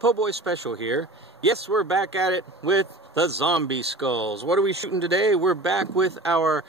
Poboyspecial here. Yes, we're back at it with the zombie skulls. What are we shooting today? We're back with our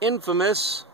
infamous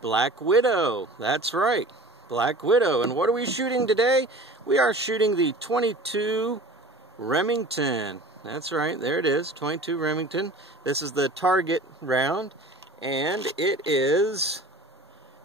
Black Widow. That's right, Black Widow. And what are we shooting today? We are shooting the 22 Remington. That's right, there it is, 22 Remington. This is the target round, and it is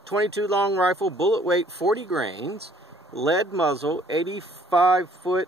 22 long rifle, bullet weight 40 grains, lead muzzle, 85 foot,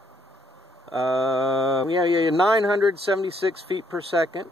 976 feet per second,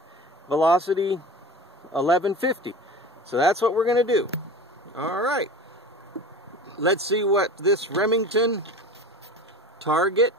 velocity 1150. So that's what we're going to do. All right, let's see what this Remington Target,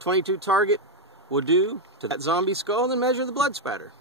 22 Target, will do to that zombie skull, and then measure the blood spatter.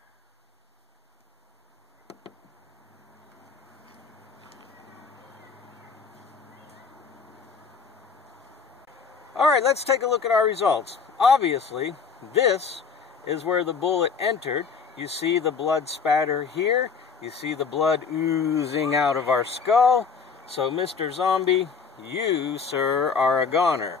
Alright, let's take a look at our results. Obviously, this is where the bullet entered. You see the blood spatter here. You see the blood oozing out of our skull. So, Mr. Zombie, you, sir, are a goner.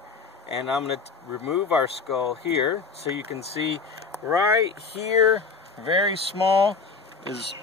And I'm going to remove our skull here so you can see right here, very small, is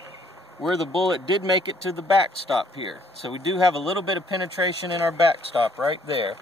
where the bullet did make it to the backstop here. So we do have a little bit of penetration in our backstop right there.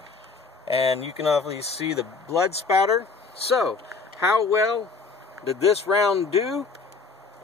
And you can obviously see the blood spatter. So, how well did this round do?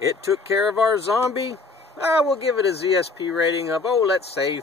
It took care of our zombie. We'll give it a ZSP rating of, let's say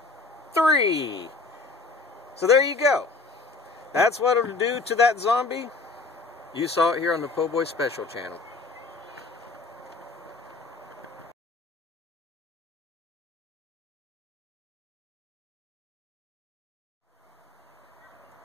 3. So there you go. That's what it'll do to that zombie. You saw it here on the Poboyspecial channel.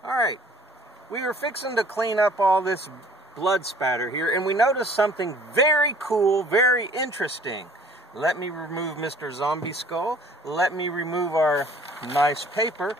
Alright, we were fixing to clean up all this blood spatter here, and we noticed something very cool, very interesting. Let me remove Mr. Zombie Skull. Let me remove our nice paper.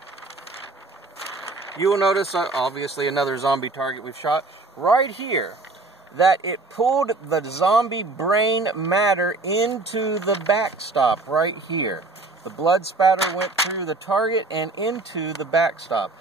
You will notice, obviously, another zombie target we've shot right here, that it pulled the zombie brain matter into the backstop right here. The blood spatter went through the target and into the backstop.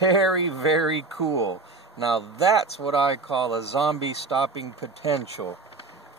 Very, very cool. Now that's what I call a zombie stopping potential.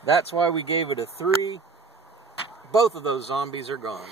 That's why we gave it a 3. Both of those zombies are gone.